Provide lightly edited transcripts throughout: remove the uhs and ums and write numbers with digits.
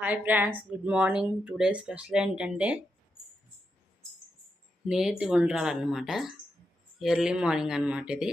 Hi friends, good morning. Today special ఏంటంటే నేతి ఉండ్రాలన్నమాట. Early morning అన్నమాట ఇది.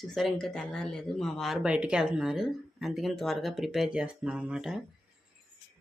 చూసారు, ఇంకా తెల్లారలేదు. మా వారు బయటికి వెళ్తున్నారు, అందుకని త్వరగా ప్రిపేర్ చేస్తున్నాను అనమాట.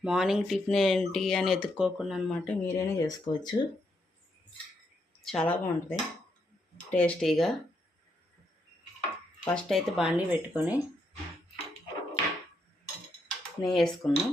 మార్నింగ్ టిఫిన్ ఏంటి అని ఎత్తుక్కోకుండా అనమాట మీరైనా చేసుకోవచ్చు. చాలా బాగుంటుంది, టేస్టీగా. ఫస్ట్ అయితే బాండీ పెట్టుకొని నెయ్యి వేసుకున్నాం.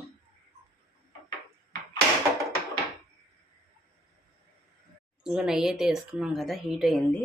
ఇంకా నెయ్యి అయితే వేసుకున్నాం కదా, హీట్ అయ్యింది.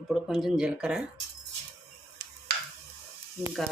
ఇప్పుడు కొంచెం జీలకర్ర, ఇంకా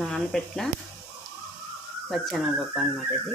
నానబెట్టిన పచ్చెనగపప్పు అనమాట. ఇది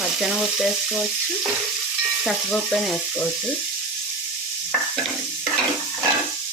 పచ్చెనగపప్పు వేసుకోవచ్చు, పచ్చిపప్పు అయినా వేసుకోవచ్చు.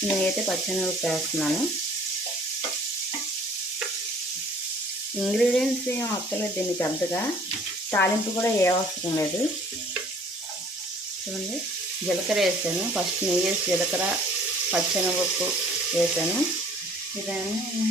నేనైతే పచ్చెనగపప్పు వేస్తున్నాను. ఇంగ్రీడియంట్స్ ఏం అవసరం దీనికి అంతగా, తాలింపు కూడా ఏ అవసరం లేదు. చూడండి, జీలకర్ర వేసాను. ఫస్ట్ నెయ్యి వేసి జీలకర్ర పచ్చెనగపప్పు వేసాను. ఇవన్నీ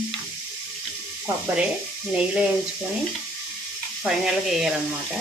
కొబ్బరి నెయ్యిలో వేయించుకొని ఫైనల్గా వేయాలన్నమాట.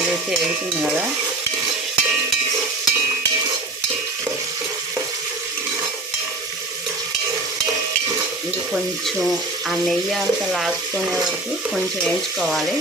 ఇదైతే వేగుతుంది కదా, ఇది కొంచెం ఆ నెయ్యి అంతా లాక్కునే వరకు కొంచెం వేయించుకోవాలి.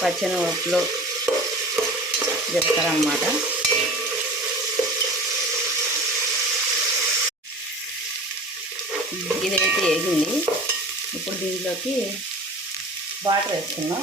పచ్చెనగపప్పులో జీలకర్ర అన్నమాట. ఇదైతే వేగింది. ఇప్పుడు దీంట్లోకి వాటర్ వేసుకున్నాం.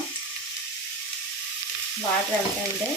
వాటర్ ఎంత అంటే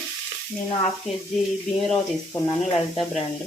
నేను 1/2 kg బియ్యం రవ్వ తీసుకున్నాను, లలిత బ్రాండ్.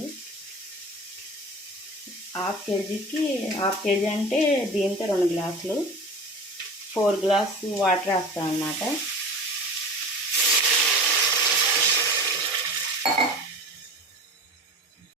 1/2 kgకి 1/2 kg అంటే బియ్యంతో 2 గ్లాసులు, 4 గ్లాసు వాటర్ వేస్తాను అన్నమాట.